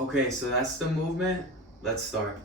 Okay, so that's the movement. Let's start.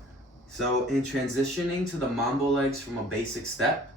So in transitioning to the mambo legs from a basic step,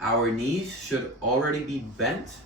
our knees should already be bent,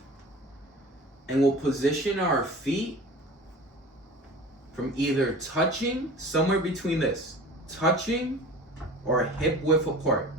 and we'll position our feet from either touching, somewhere between this, touching or hip width apart.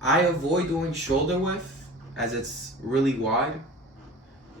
I avoid doing shoulder width as it's really wide.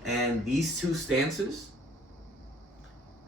And these two stances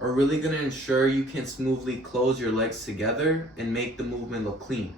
are really going to ensure you can smoothly close your legs together and make the movement look clean.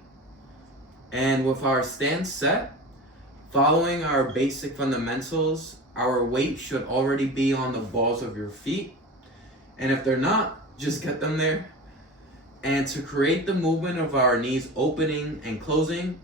And with our stance set, following our basic fundamentals, our weight should already be on the balls of your feet. And if they're not, just get them there. And to create the movement of our knees opening and closing,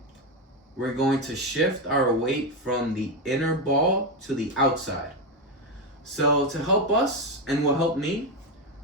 we're going to shift our weight from the inner ball to the outside. So to help us, and will help me,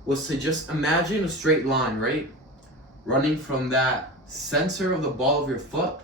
was to just imagine a straight line, right? Running from that center of the ball of your foot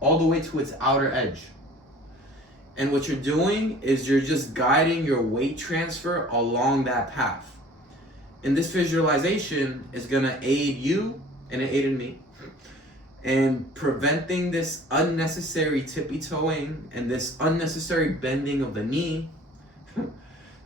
all the way to its outer edge. And what you're doing is you're just guiding your weight transfer along that path. And this visualization is gonna aid you, and it aided me, in preventing this unnecessary tippy-toeing and this unnecessary bending of the knee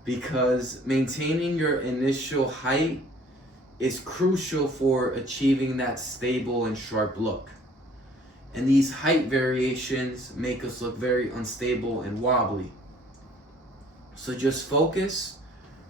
because maintaining your initial height is crucial for achieving that stable and sharp look. And these height variations make us look very unstable and wobbly. So just focus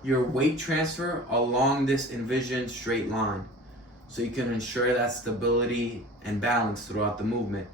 your weight transfer along this envisioned straight line so you can ensure that stability and balance throughout the movement.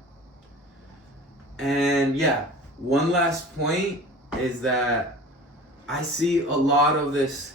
And yeah, one last point is that I see a lot of this,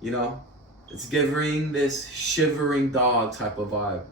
it's giving this shivering dog type of vibe.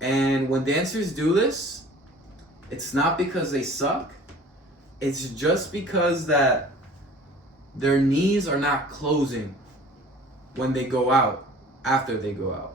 And when dancers do this, it's not because they suck. It's just because that their knees are not closing when they go out, after they go out.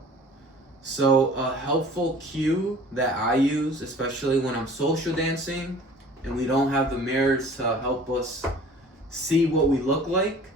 So a helpful cue that I use, especially when I'm social dancing and we don't have the mirrors to help us see what we look like,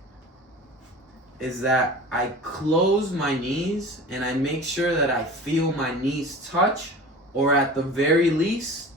is that I close my knees and I make sure that I feel my knees touch, or at the very least,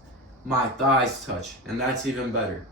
my thighs touch. And that's even better,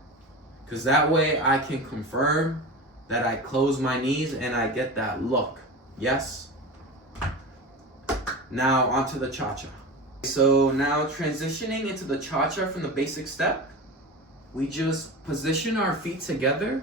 because that way I can confirm that I close my knees and I get that look. Yes? Now onto the cha-cha. So now transitioning into the cha-cha from the basic step, we just position our feet together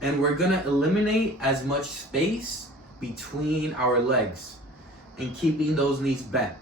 and we're gonna eliminate as much space between our legs and keeping those knees bent.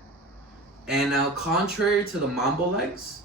And now, contrary to the mambo legs,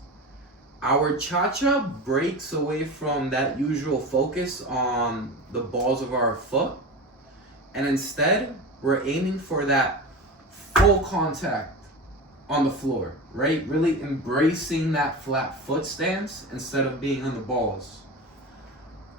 our cha-cha breaks away from that usual focus on the balls of our foot, and instead we're aiming for that full contact on the floor, right? Really embracing that flat foot stance instead of being on the balls.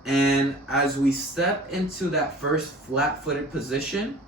And as we step into that first flat-footed position,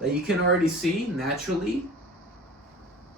that you can already see naturally,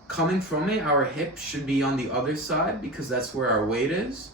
coming from it, our hips should be on the other side because that's where our weight is.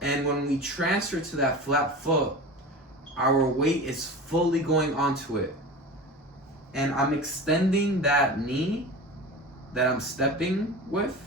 And when we transfer to that flat foot, our weight is fully going onto it. And I'm extending that knee that I'm stepping with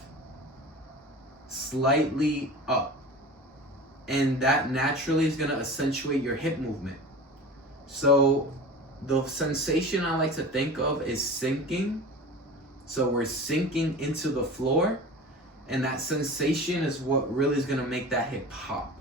slightly up. And that naturally is gonna accentuate your hip movement. So the sensation I like to think of is sinking. So we're sinking into the floor, and that sensation is what really is gonna make that hip pop.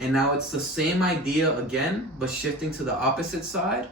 And now it's the same idea again, but shifting to the opposite side,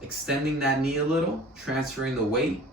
extending that knee a little, transferring the weight,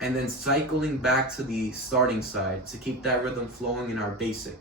and then cycling back to the starting side to keep that rhythm flowing in our basic.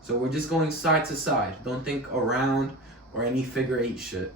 So we're just going side to side. Don't think around or any figure eight shit.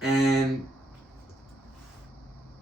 And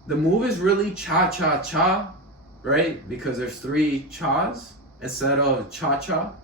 the move is really cha-cha-cha, right? Because there's 3 chas instead of cha-cha.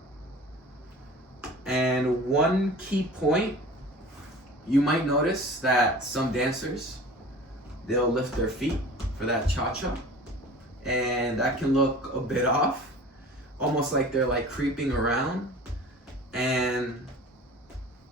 And one key point, you might notice that some dancers, they'll lift their feet for that cha-cha. And that can look a bit off, almost like they're like creeping around. And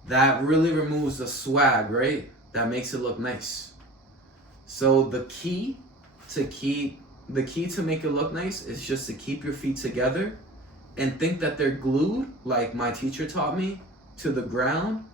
that really removes the swag, right? that makes it look nice. So the key to make it look nice is just to keep your feet together and think that they're glued, like my teacher taught me, to the ground,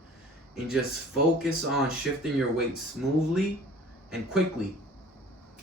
and just focus on shifting your weight smoothly and quickly.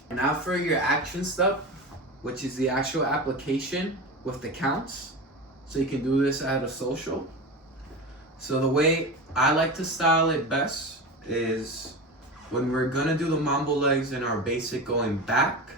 And now for your action step, which is the actual application with the counts. So you can do this at a social. So the way I like to style it best is when we're gonna do the mambo legs in our basic going back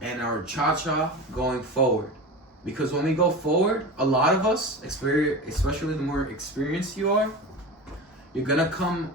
and our cha-cha going forward. Because when we go forward, a lot of us, especially the more experienced you are, you're gonna come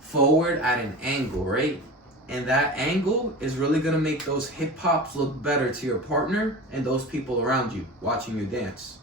forward at an angle, right? And that angle is really gonna make those hip hops look better to your partner and those people around you watching you dance.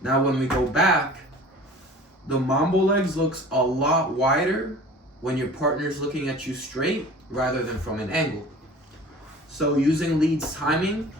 Now when we go back, the mambo legs looks a lot wider when your partner's looking at you straight rather than from an angle. So using leads timing,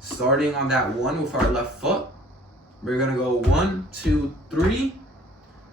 starting on that one with our left foot, we're gonna go 1, 2, 3,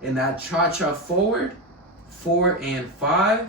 and that cha-cha forward, 4 and 5,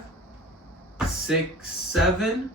6, 7,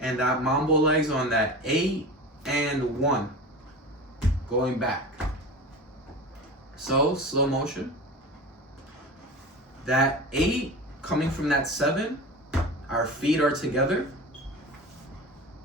and that mambo legs on that 8 and 1, going back. So slow motion. That 8 coming from that 7, our feet are together.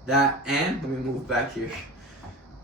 That and, let me move back here.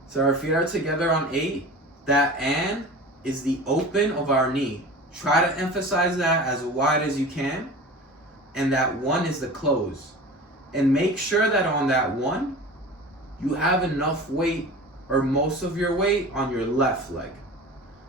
So our feet are together on 8. That and is the open of our knee. Try to emphasize that as wide as you can. And that 1 is the close. And make sure that on that 1, you have enough weight or most of your weight on your left leg.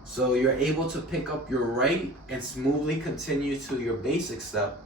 So you're able to pick up your right and smoothly continue to your basic step.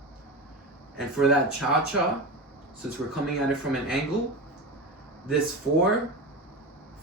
And for that cha-cha, since we're coming at it from an angle, this 4,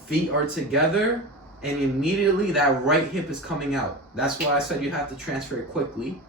feet are together, and immediately that right hip is coming out. That's why I said you have to transfer it quickly.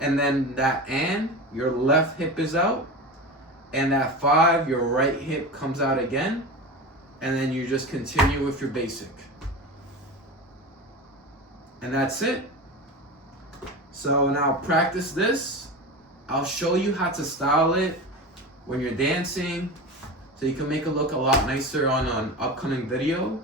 And then that and, your left hip is out, and that 5, your right hip comes out again, and then you just continue with your basic. And that's it. So now practice this. I'll show you how to style it when you're dancing, so you can make it look a lot nicer on an upcoming video.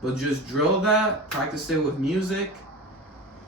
But just drill that, practice it with music,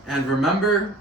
and remember,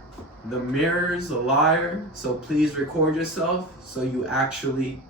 the mirror's a liar, so please record yourself so you actually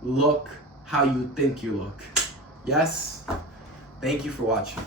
look how you think you look. Yes? Thank you for watching.